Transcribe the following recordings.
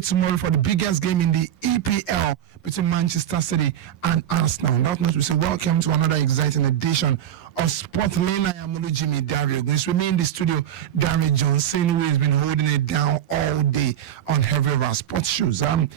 play tomorrow for the biggest game in the EPL between Manchester City and Arsenal. And that note, we say welcome to another exciting edition of Sport Lane. I am Olujimi Dario. It's with me in the studio, Darry Johnson, who has been holding it down all day on every of our sports shows. Let me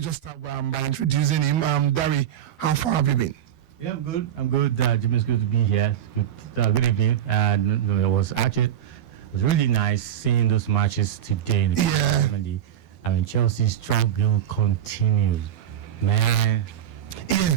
just start by introducing him. Darry, how far have you been? Yeah, I'm good. Jimmy, it's good to be here. Good evening. It was really nice seeing those matches today. Chelsea's struggle continues, man. Yeah.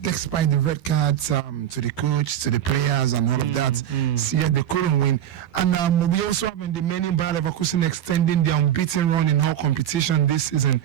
Despite the red cards to the coach, to the players, and all of that, they couldn't win. And we also have in the many Bayer Leverkusen extending their unbeaten run in all competition this season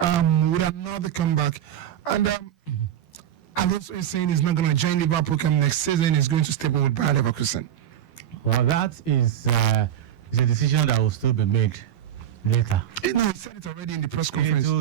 with another comeback. And Alonso is saying he's not going to join Liverpool come next season. He's going to stay with Bayer Leverkusen. Well, that is a decision that will still be made later. He said it already in the press conference. I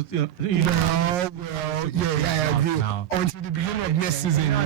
agree. Until the beginning of next season, I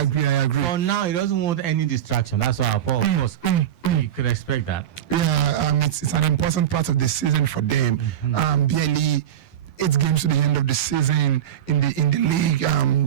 agree. For now, he doesn't want any distraction. That's why, of course, you could expect that. Yeah, it's an important part of the season for them. Barely 8 games to the end of the season in the league.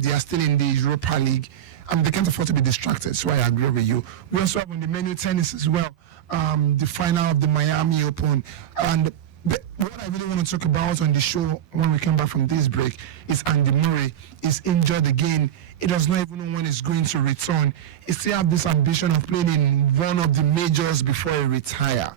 They are still in the Europa League. They can't afford to be distracted, so I agree with you. We also have on the menu tennis as well, the final of the Miami Open. And what I really want to talk about on the show when we come back from this break is Andy Murray is injured again. He does not even know when he's going to return. He still has this ambition of playing in one of the majors before he retire.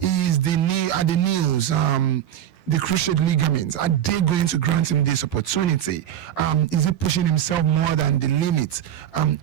Is the knee at the news? The cruciate ligaments, are they going to grant him this opportunity? Is he pushing himself more than the limit?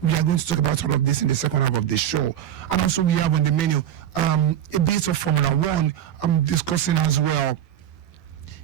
We are going to talk about all of this in the second half of the show. And also we have on the menu a bit of Formula 1. I'm discussing as well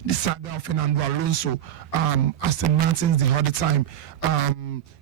the saga of Fernando Alonso, Aston Martin's the other time,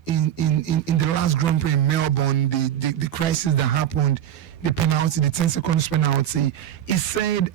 in the last Grand Prix in Melbourne, the crisis that happened, the penalty, the 10 seconds penalty. He said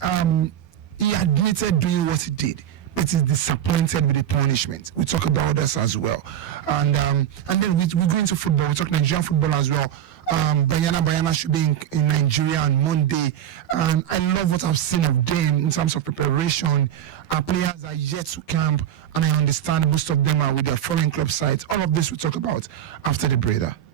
he admitted doing what he did, but he's disappointed with the punishment. We talk about this as well. And then we go into football. We talk Nigerian football as well. Bayana should be in Nigeria on Monday. And I love what I've seen of them in terms of preparation. Our players are yet to camp, and I understand most of them are with their foreign club sites. All of this we talk about after the breather.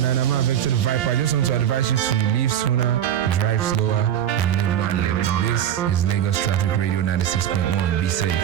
And I'm Victor the Viper. I just want to advise you to leave sooner, drive slower, and live one. This is Lagos Traffic Radio 96.1. Be safe.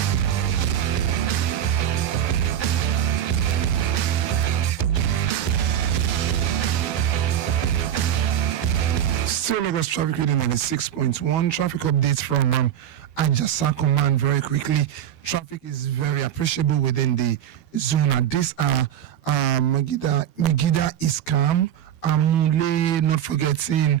Lagos Traffic Radio 96.1. Traffic updates from Ajasa Command very quickly. Traffic is very appreciable within the zone at this hour. Megida is calm. Amule, not forgetting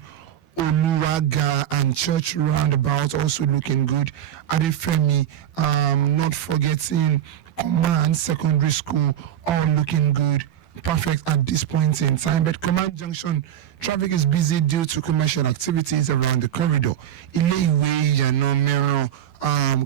Oluwaga and Church Roundabout also looking good. Adefemi, not forgetting Command Secondary School, all looking good. Perfect at this point in time, but Command Junction traffic is busy due to commercial activities around the corridor. Ile-Iwe, Yanomero,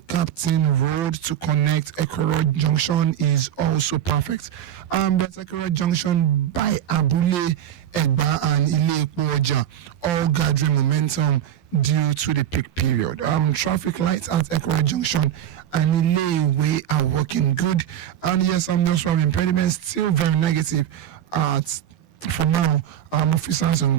Captain Road to connect Ekoro Junction is also perfect. But Ekoro Junction by Abule, Egba and Ile-Ipoja all gathering momentum due to the peak period. Traffic lights at Ekoro Junction and Ile-Iwe are working good. And yes, no sort of impediments, still very negative for now. Officers on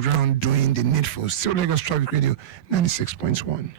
ground doing the needful. Still Lagos Traffic Radio 96.1.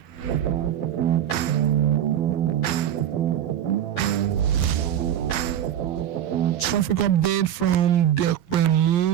Traffic update from Dekwemu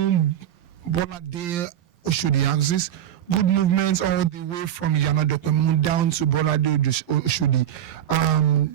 Bolade Oshodi axis. Good movements all the way from Yanadokemu down to Bolade Oshodi.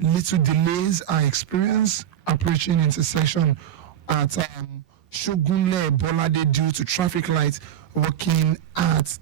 Little delays are experienced approaching intersection at Shogunle Bolade due to traffic lights working at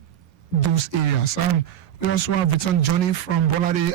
those areas. We also have return journey from Bolade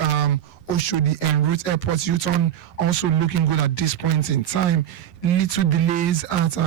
Oshodi and Route Airport U-turn also looking good at this point in time. Little delays at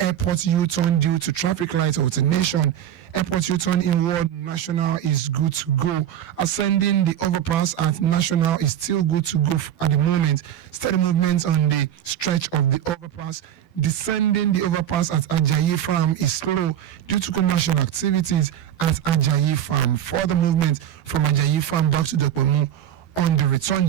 Airport U-turn due to traffic light alternation. Airport U-turn in World National is good to go. Ascending the overpass at National is still good to go at the moment. Steady movements on the stretch of the overpass. Descending the overpass at Ajayi Farm is slow due to commercial activities at Ajayi Farm. Further movement from Ajayi Farm back to Dokpemu on the return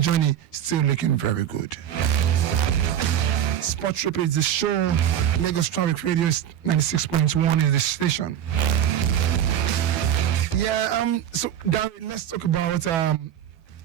journey still looking very good. Sport Trip is the show. Lagos Traffic Radio is 96.1 is the station. Yeah, so Gary, let's talk about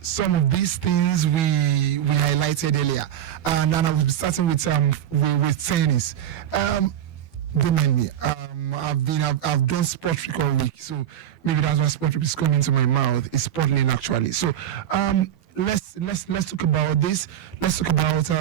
some of these things we highlighted earlier. And then I will be starting with tennis. Don't mind me. I've done Sport Trip all week, so maybe that's why Sport Trip is coming to my mouth. It's Sport Lane actually. So let's talk about this. Let's talk about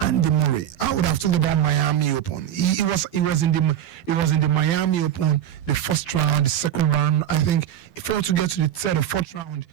Andy Murray. I would have talked about Miami Open. It was in the Miami Open, the first round, the second round. I think he failed to get to the third or fourth round.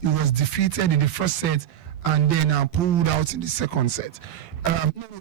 He was defeated in the first set and then pulled out in the second set.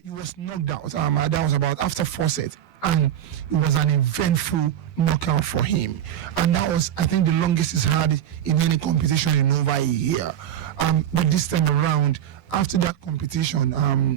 He was knocked out. That was about after 4 sets, and it was an eventful knockout for him. And that was, I think, the longest he's had in any competition in over a year. But this time around, after that competition,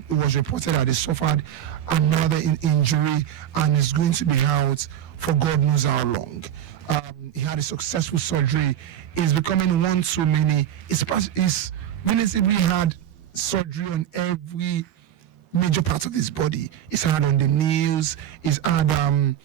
it was reported that he suffered another injury and is going to be out for God knows how long. He had a successful surgery. He's becoming one too many. He's relatively had surgery on every major part of his body. He's had on the knees, he's had on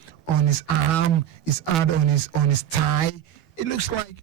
his arm, he's had on his thigh. It looks like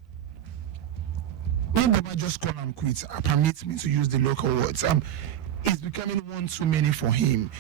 maybe I just call him quits. Permit me to use the local words. It's becoming one too many for him.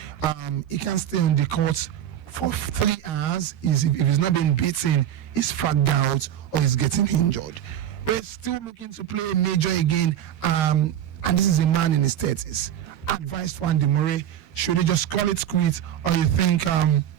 He can't stay on the court for 3 hours. If he's not being beaten, he's fagged out or he's getting injured. But he's still looking to play a major again. And this is a man in his 30s. Advice for Andy Murray: should he just call it quits, or you think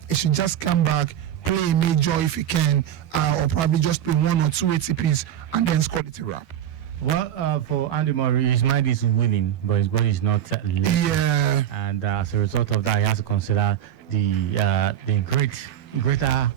he should just come back, play a major if he can, or probably just play 1 or 2 ATPs and then call it a wrap? Well, for Andy Murray, his mind is winning, but his body is not living. Yeah. And as a result of that, he has to consider the greater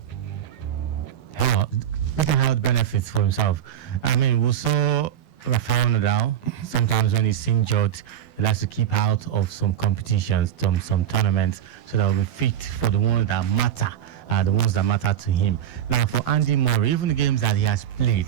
health benefits for himself. I mean, we saw Rafael Nadal. Sometimes when he's injured, he likes to keep out of some competitions, some tournaments, so that he'll be fit for the ones that matter, to him. Now, for Andy Murray, even the games that he has played,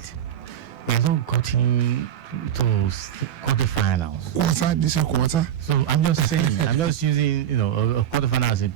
he hasn't gotten to quarterfinals. Quarter? This is quarter? So I'm just saying, I'm just using a quarterfinal as a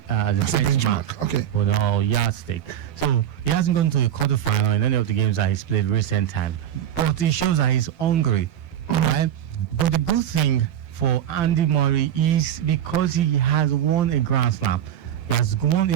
benchmark. Okay. For the yardstick. So he hasn't gone to a quarterfinal in any of the games that he's played recent time. But it shows that he's hungry, right? But the good thing for Andy Murray is because he has won a Grand Slam. He has won.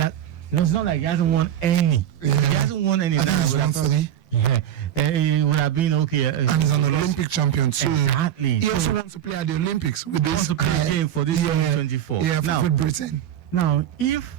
It's not like he hasn't won any. Yeah. He hasn't won any. I think he's won 3. Yeah, it would have been okay. And he's an Olympic champion too. Exactly. He also wants to play at the Olympics with this. He wants to play a game for this 2024. Yeah, for Great Britain. Now, if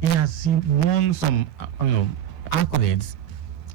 he has won some, accolades,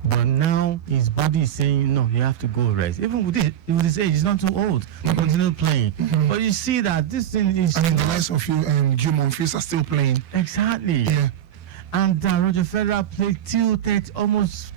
but now his body is saying no, you have to go rest. Even with his age, he's not too old to continue playing. But you see that this thing is. I mean, the likes of you and Jim Monfils are still playing. Exactly. Yeah. And Roger Federer played till 30, almost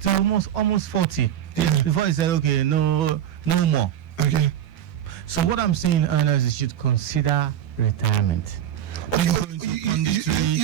40. Yeah. Before he said, okay, no more. Okay. So what I'm saying, Ernest, is you should consider retirement. You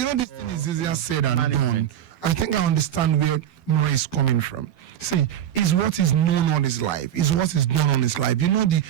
know, this thing is easier said than done. I think I understand Murray is coming from. See, is what is known on his life. Is what is done on his life. You know the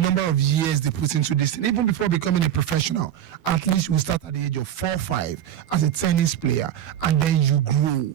number of years they put into this thing. Even before becoming a professional, at least you start at the age of 4 or 5 as a tennis player, and then you grow.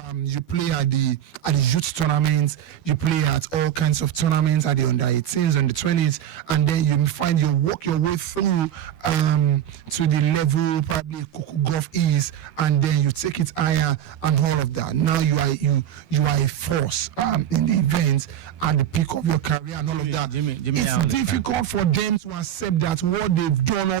You play at the youth tournaments. You play at all kinds of tournaments at the under 18s and the 20s, and then you find you work your way through to the level probably Coco Golf is, and then you take it higher and all of that. Now you are a force in the events at the peak of your career and all of that. Jimmy, it's difficult for them to accept that what they've done all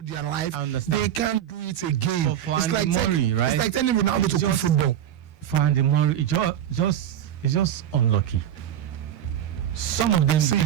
their life, they can't do it again. It's like It's like telling Ronaldo to play football. For Andy Murray, it's just unlucky. Some of them. See,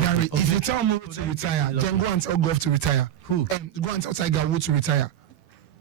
Gary, if you tell Murray to retire, then go and tell Golf to retire. Who? Go and tell Tiger Woods to retire.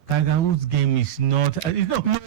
Tiger Woods' game is not. It's not. No.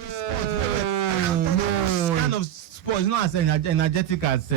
Kind of sport. It's not as energetic as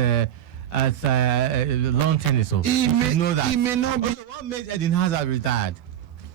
lawn tennis. So He know that. He may not be. Okay, what made Eden Hazard retired?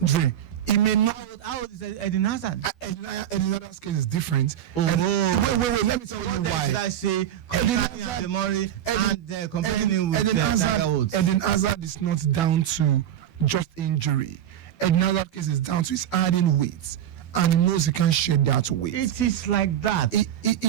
Dre, he may not. How old is Eden Hazard? Eden Hazard's case is different. Oh, wait. Let me tell you why. Should I say Eden Murray and comparing him with Tiger Woods? Eden Hazard is not down to just injury. Eden Hazard's case is down to his adding weight, and he knows he can't shed that weight. It is like that.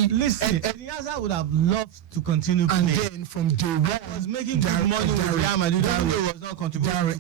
Listen, Eden Hazard would have loved to continue and playing. then from day one, He was making good money with Real Madrid. He was not contributing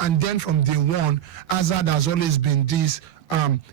and then from day one, Hazard has always been this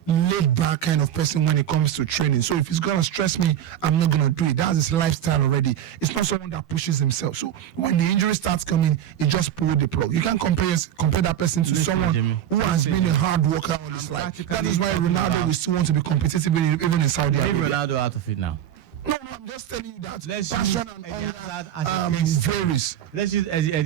laid back kind of person when it comes to training. So if he's gonna stress me, I'm not gonna do it. That's his lifestyle already. It's not someone that pushes himself. So when the injury starts coming, he just pull the plug. You can't compare that person to someone Jimmy, who has been a hard worker all his life. That is why Ronaldo will still want to be competitive even in Saudi Leave Arabia. Ronaldo out of it now. No, I'm just telling you that Let's passion use and Eden Hazard all as a case study. varies. Let's use Eden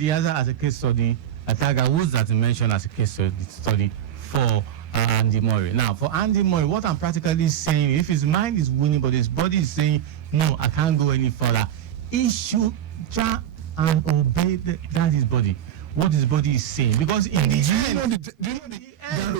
Hazard as a case study. Tiger Woods that you mentioned as a case study for Andy Murray. Now, for Andy Murray, what I'm practically saying, if his mind is winning but his body is saying, no, I can't go any further, he should try and obey that his body, what his body is saying. Because in the end, do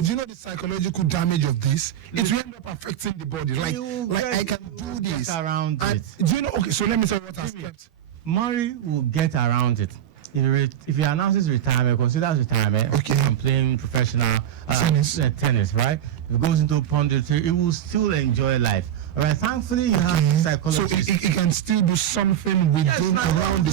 you know the psychological damage of this? It will end up affecting the body. Like I can do this. Around it. Do you know? Okay, so let me tell you what I kept. Murray will get around it. If he announces retirement, considers retirement, okay, from playing professional tennis, right? If he goes into punditry, he will still enjoy life. All right, thankfully, you have psychologists. So he can still do something within around the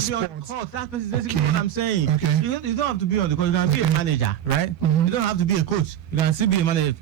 sport. That's basically what I'm saying. Okay. You don't have to be on the court. You can be a manager, right? You don't have to be a coach. You can still be a manager.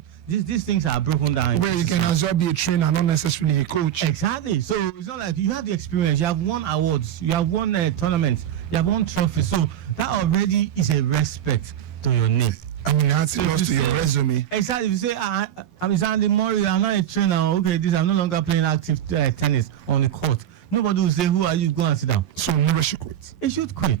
These things are broken down. Where you can as well be a trainer, not necessarily a coach. Exactly. So it's not like you have the experience. You have won awards. You have won tournaments. You have won trophies. So that already is a respect to your name. I mean, that's a loss to your resume. Exactly. If you say, I'm Andy Murray, I'm not a trainer. Okay, I'm no longer playing active tennis on the court. Nobody will say, who are you? Go and sit down. So Murray should quit. He should quit.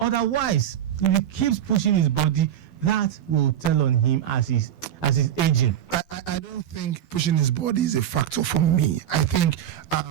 Otherwise, if he keeps pushing his body, that will tell on him as he's aging. I don't think pushing his body is a factor for me. I think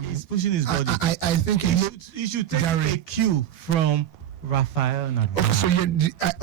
he's pushing his body. I think he should take a cue from Rafael Nadal. Okay, so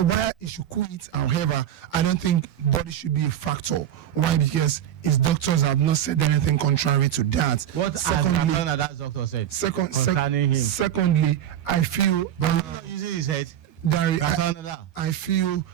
why he should quit, however, I don't think body should be a factor. Why? Because his doctors have not said anything contrary to that. What has Rafael Nadal's doctor said concerning him? Secondly, I feel he's not using his head. Gary, I feel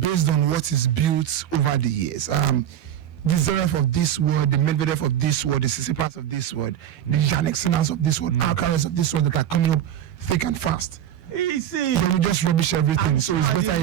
based on what is built over the years, the Zverev of this world, the Medvedev of this world, the Tsitsipas of this world, the Jannik Sinners of this world, Alcaraz of this world that are coming up thick and fast. Easy. But we just rubbish everything. So it's better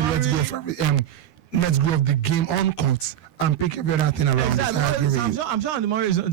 let's go of the game on court and pick every other thing around. Exactly. I'm sure Andy Murray is not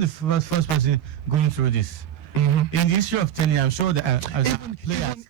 the first person going through this. In the history of tennis, I'm sure that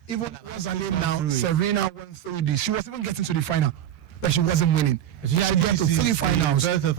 even what's her name now, Serena went through this. She was even getting to the final, but she wasn't winning. She got to 3 finals. Of her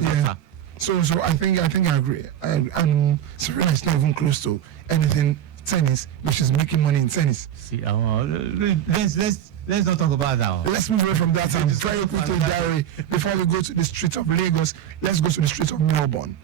daughter. So I think I agree. And Serena is not even close to anything tennis, but she's making money in tennis. See, let's not talk about that one. Let's move away from that and very quickly, Gary, before we go to the streets of Lagos, let's go to the streets of Melbourne.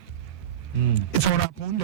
It's all happened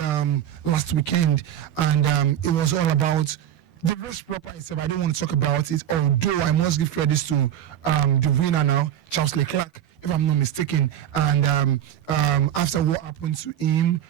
last weekend, and it was all about the race proper itself. I don't want to talk about it, although I must give credit to the winner now, Charles Leclerc. if I'm not mistaken. And after what happened to him,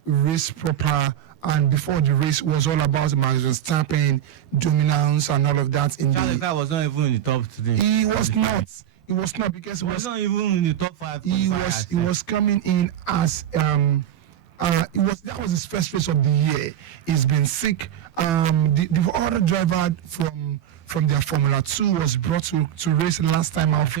race proper, and before the race was all about Max Verstappen dominance and all of that. Charles Leclerc was not even in the top today. He was not. He was not because He was not even in the top 5. he was coming in as that was his first race of the year. He's been sick. The other driver from their Formula 2 was brought to race last time out for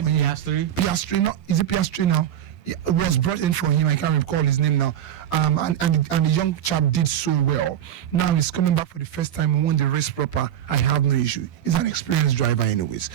him. Piastri, no, is it Piastri now? It was brought in for him. I can't recall his name now. And the young chap did so well. Now he's coming back for the first time and won the race proper. I have no issue. He's an experienced driver anyways.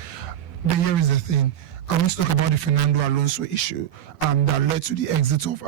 But here is the thing. I want to talk about the Fernando Alonso issue that led to the exit of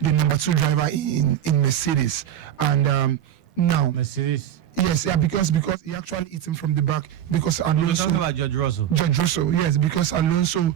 the number 2 driver in Mercedes. And now Mercedes. Yes, yeah, because he actually hit him from the back because Alonso. We're talking about George Russell. George Russell, yes, because Alonso,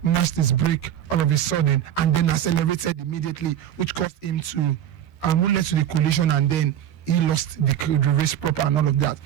missed his brake all of a sudden and then accelerated immediately, which caused him to, led to the collision, and then he lost the race proper and all of that.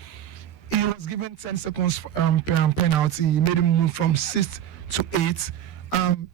He was given 10 seconds penalty. He made him move from 6th to 8th.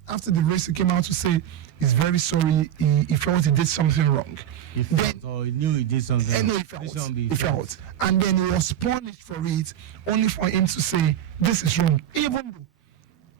After the race, he came out to say he's very sorry. He felt he did something wrong. He knew he did something wrong. No, he felt. And then he was punished for it, only for him to say, this is wrong. Even though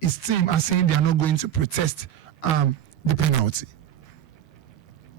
his team are saying they are not going to protest the penalty.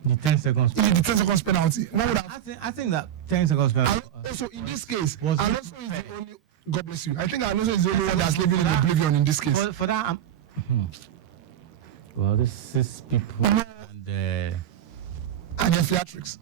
The 10 seconds penalty. The 10 seconds penalty. What would I think that 10 seconds penalty. Also, in this case, Alonso is the only. God bless you. I think Alonso is the only one that's living in oblivion in this case. For that, well, this is people and the theatrics.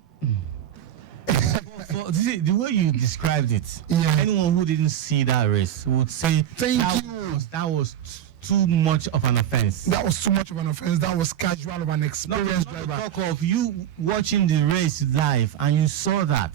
The way you described it, anyone who didn't see that race would say that was too much of an offense. That was too much of an offense. That was casual of an experienced driver. Not to talk of you watching the race live and you saw that.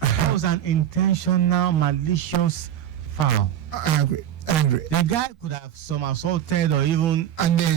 That was an intentional, malicious foul. I agree. The guy could have somersaulted or even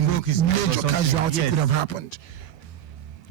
broke his neck or major something. casualty could have happened.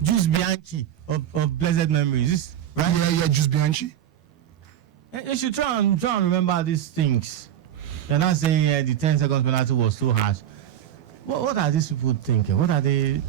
Juice Bianchi of blessed memories, this, right? Yeah, Juice Bianchi. You should try and remember these things. You're not saying the 10 seconds penalty was too harsh. What are these people thinking? What are they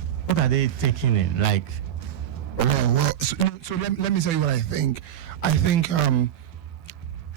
taking in? Like, so let me tell you what I think. I think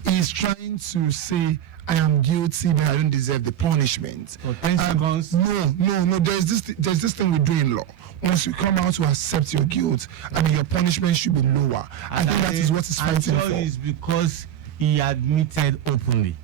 he's trying to say I am guilty, but I don't deserve the punishment. For 10 seconds? No. There's this thing we do in law. Once you come out to accept your guilt, your punishment should be lower. I think that is what he's fighting for. It's because he admitted openly.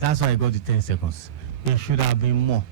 That's why I got the 10 seconds. It should have been more.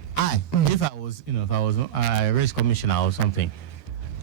If I was a race commissioner or something,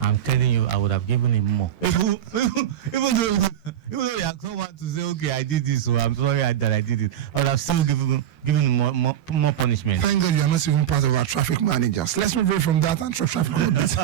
I'm telling you, I would have given him more. Even though you have someone to say, okay, I did this, so I'm sorry that I did it, I would have still given him more punishment. Thank God you are not even part of our traffic managers. Let's move away from that and traffic updates.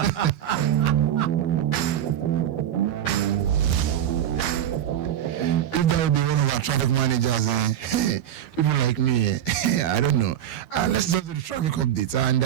If that would be one of our traffic managers, people like me, I don't know. Let's go to the traffic updates, and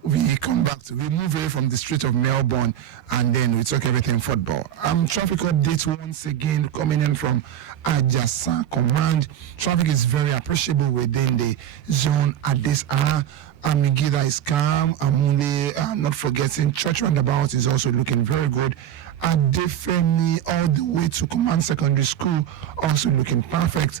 we move away from the street of Melbourne, and then we talk everything football. Traffic updates once again coming in from Ajasa Command. Traffic is very appreciable within the zone at this hour. Amigida is calm. Amule, not forgetting, Church Roundabout is also looking very good. Adefemi all the way to Command Secondary School also looking perfect.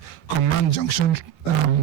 Command Junction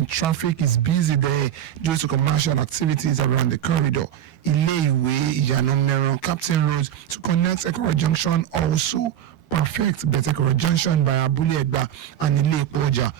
traffic is busy there due to commercial activities around the corridor. Ileiwe, Iyanomero, Captain Road to connect Ekora Junction also perfect. Better Ekora Junction by Abule Egba and Ile-Ipoja.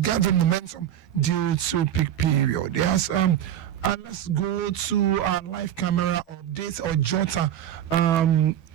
Gathering momentum due to peak period. Yes, let's go to our live camera updates or Jota.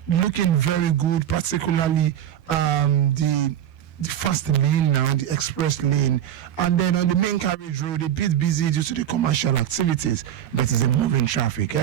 Looking very good, particularly the fast lane now, the express lane, and then on the main carriage road, a bit busy due to the commercial activities, but it's a moving traffic.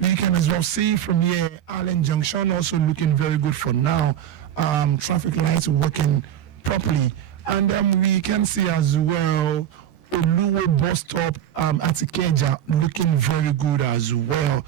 We can as well see from here, Allen Junction also looking very good for now. Traffic lights working properly, and we can see as well Oluwe bus stop at Ikeja looking very good as well.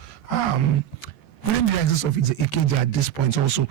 Within the axis of Ikeja at this point also,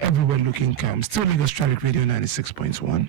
everywhere looking calm. Still Lagos Traffic Radio 96.1.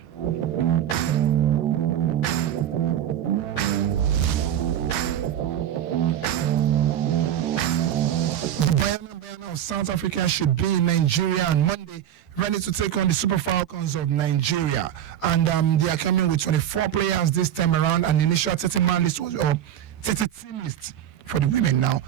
of South Africa should be in Nigeria on Monday, ready to take on the Super Falcons of Nigeria. And they are coming with 24 players this time around. An initial 30-man list was, or 30-team list for the women now,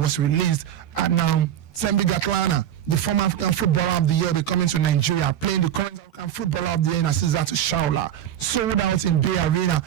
was released. And now, Thembi Kgatlana, the former African Footballer of the Year, will be coming to Nigeria, playing the current African Footballer of the Year in Asisat Shaula. Sold out in Bay Arena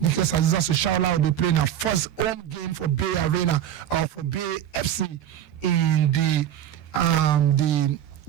because Asisat Shaula will be playing her first home game for Bay Arena, for Bay FC in the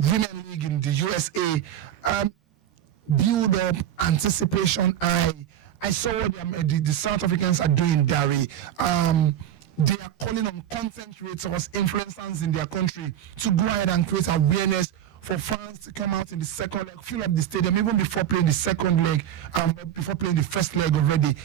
Women League in the USA. Build up, anticipation. I saw what the South Africans are doing, Dari. They are calling on content creators, influencers in their country to go ahead and create awareness for fans to come out in the second leg, fill up the stadium, even before playing the second leg, before playing the first leg already.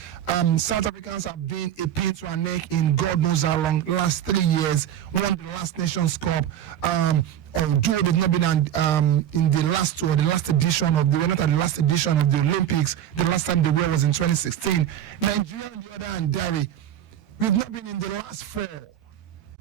South Africans have been a pain to our neck in God knows how long, last 3 years, won the last Nations Cup. Although they've not been in the last two or the last edition of we're not at the last edition of the Olympics. The last time they were was in 2016. Nigeria on the other hand, Dari, we've not been in the last four.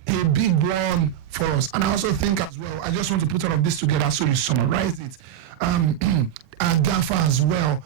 A big one for us. And I also think as well, I just want to put all of this together so you summarize it. And Gaffer as well,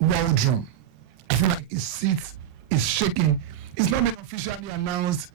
Waldrum. I feel like his seat is shaking. It's not been officially announced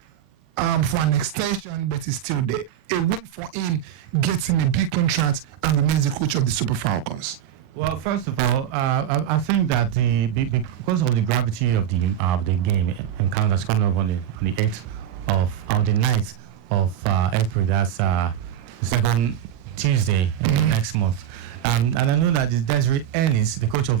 for an extension, but it's still there. A win for him, getting a big contract and remains the coach of the Super Falcons. Well, first of all, I think that because of the gravity of the game encounter that's coming up on the 8th of the 9th of April, that's the second Tuesday next month. And I know that Desiree Ennis, the coach of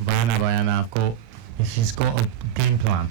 Bayana, he's got a game plan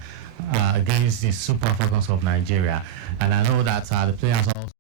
against the Super Falcons of Nigeria. And I know that the players are also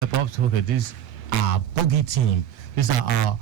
step up to, okay, this bogey team. These are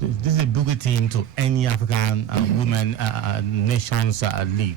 this is a boogie team to any African women nations league,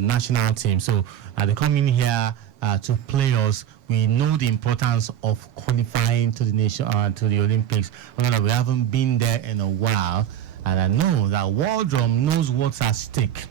national team. So they come in here to play us. We know the importance of qualifying to the nation to the Olympics. We know that we haven't been there in a while, and I know that Waldrum knows what's at stake.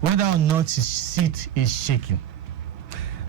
Whether or not his seat is shaking,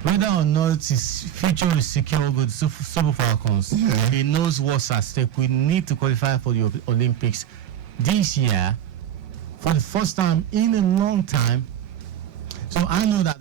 whether or not his future is secure with Super Falcons, he knows what's at stake. We need to qualify for the Olympics this year for the first time in a long time. So I know that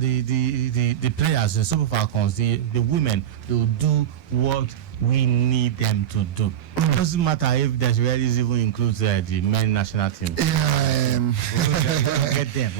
the players, the Super Falcons, the women, will do what we need them to do. It doesn't matter if there's really even includes the men national team. We're gonna get them.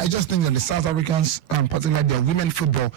I just think that the South Africans, particularly their women football,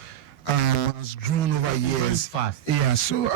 has grown over years. Fast. Yeah. So,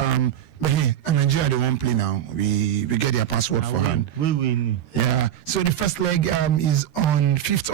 but hey, in Nigeria they won't play now. We get their password for hand. We win. Yeah. So the first leg is on 5th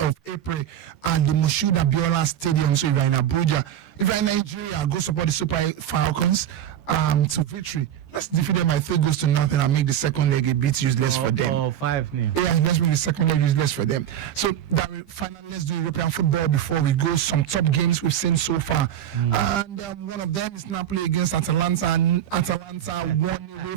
of April at the Moshood Abiola Stadium. So if you're in Abuja, if you're in Nigeria, go support the Super Falcons to victory. Let's defeat them by 3-0 and make the second leg a bit useless for them. 5-0. Yeah, let's make the second leg useless for them. So that finally, let's do European football before we go. Some top games we've seen so far, and one of them is Napoli against Atalanta. And Atalanta won away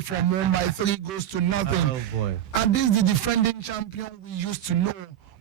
from home by 3-0. Oh boy! Are this the defending champion we used to know?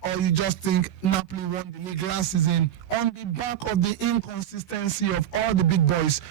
Or you just think Napoli won the league last season on the back of the inconsistency of all the big boys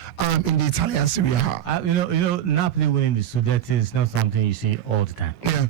in the Italian Serie A? You know, Napoli winning the Scudetto is not something you see all the time. Yeah.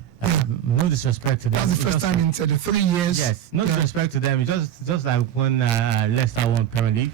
No disrespect to them. That's the first time in 33 years. Yes, no disrespect to them. It's just like when Leicester won Premier League.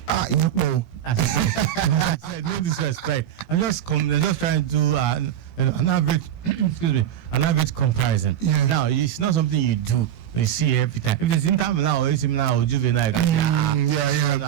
No. No disrespect. I'm just trying to do an average, an average comparison. Yeah. Now, it's not something you do. You see every time. If it's Inter Milan or AC Milan or Juvenile,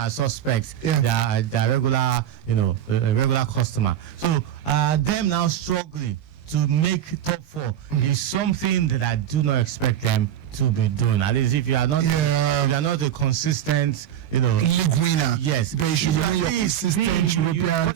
suspects. Yeah. They're regular, a regular customer. So them now struggling to make top 4 is something that I do not expect them to be doing. At least if you are not, if you are not a consistent, league winner. Yes, but you should be your consistent European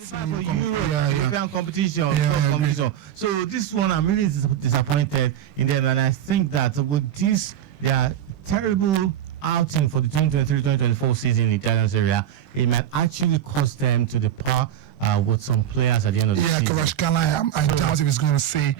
European competition. Competition. So this one, I'm really disappointed in them, and I think that with this, their terrible outing for the 2023-2024 season in the Italian Serie A, it might actually cost them to the par with some players at the end of the season. Yeah, Kvaratskhelia, I doubt if he's going to say.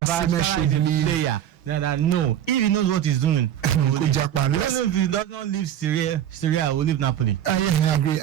Barcelona is a player that no, if he knows what he's doing, even if he does not leave Syria will leave Napoli. Yeah, I agree.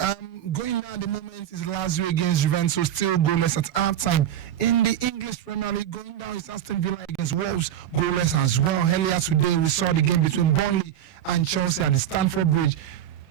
Going down at the moment is Lazio against Juventus, still goalless at halftime. In the English Premier League, going down is Aston Villa against Wolves, goalless as well. Earlier today, we saw the game between Burnley and Chelsea at the Stamford Bridge.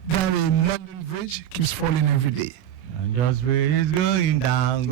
There, London Bridge keeps falling every day. And just is going down.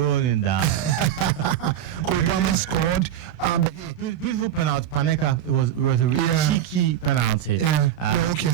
Obama scored. Beautiful penalty. Panenka, it was a really cheeky penalty. Okay.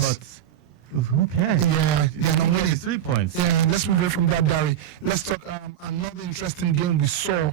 But who cares? They're not winning. 3 points. Yeah, let's move away from that, Dari. Let's talk another interesting game we saw.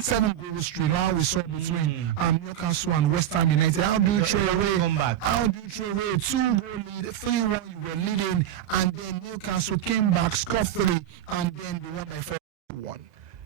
7 goal streak. Now we saw between Newcastle and West Ham United. How do you throw away 2-goal lead, 3-1 you were leading, and then Newcastle came back, scored 3, and then they won by 4-1.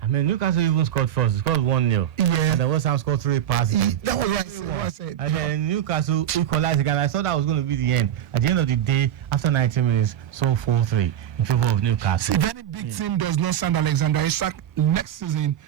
I mean, Newcastle even scored first. They scored 1-0. Yeah. And then West Ham scored 3 passes. That was what I said. And then Newcastle equalized again. I thought that was going to be the end. At the end of the day, after 90 minutes, so 4-3 in favor of Newcastle. If any big team does not sign Alexander Isak next season,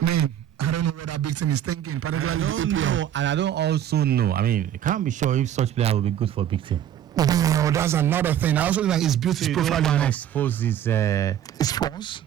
I mean, I don't know what that big team is thinking, particularly I don't know, and I don't also know. I mean, I can't be sure if such player will be good for a big team. No, that's another thing. I also think that his beauty profile don't expose his flaws.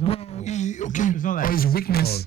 Well, it's not like or his weakness.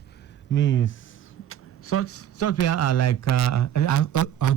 Means such players are like are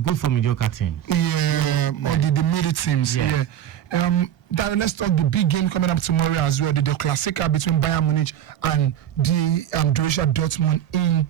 good for mediocre teams. Yeah, or the middle teams. Yeah. Darren, let's talk the big game coming up tomorrow as well. The Classica between Bayern Munich and the Borussia Dortmund in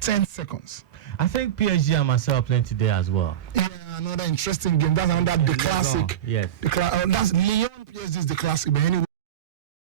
10 seconds. I think PSG and Marseille are playing today as well. Yeah, another interesting game. That's another the classic. Yes. That's Lyon PSG is the classic, but anyway.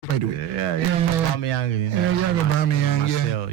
By the way.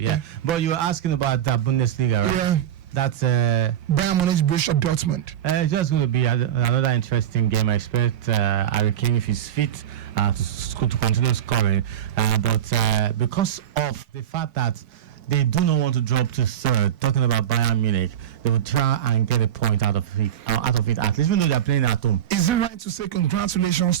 Yeah. But you were asking about the Bundesliga, right? Yeah. That's Bayern Munich, Borussia Dortmund. It's just going to be another interesting game. I expect Harry Kane, if he's fit, to continue scoring. But because of the fact that they do not want to drop to third, talking about Bayern Munich, they will try and get a point out of it at least, even though they're playing at home. Is it right to say congratulations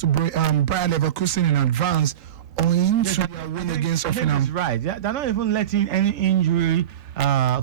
to Bayer Leverkusen in advance owing to their win against Hoffenheim? That's right. They're not even letting any injury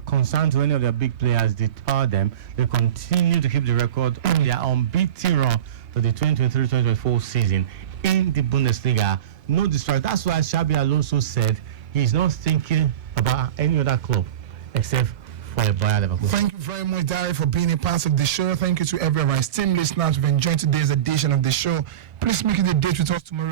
concern to any of their big players deter them. They continue to keep the record on their unbeaten run for the 2023-2024 season in the Bundesliga. No distraction. That's why Xabi Alonso said he's not thinking about any other club except for a Bayer Leverkusen. Thank you very much, Dari, for being a part of the show. Thank you to every of our esteemed listeners who've enjoyed today's edition of the show. Please make it a date with us tomorrow,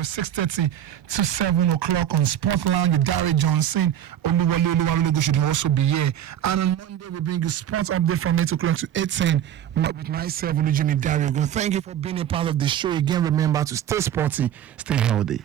6:30 to 7 o'clock on Sportland with Dari Johnson. Oluwale should also be here. And on Monday, we bring you sports update from 8 o'clock to 8:10 with myself, Olujimi Dari Ogun. Thank you for being a part of the show. Again, remember to stay sporty, stay healthy.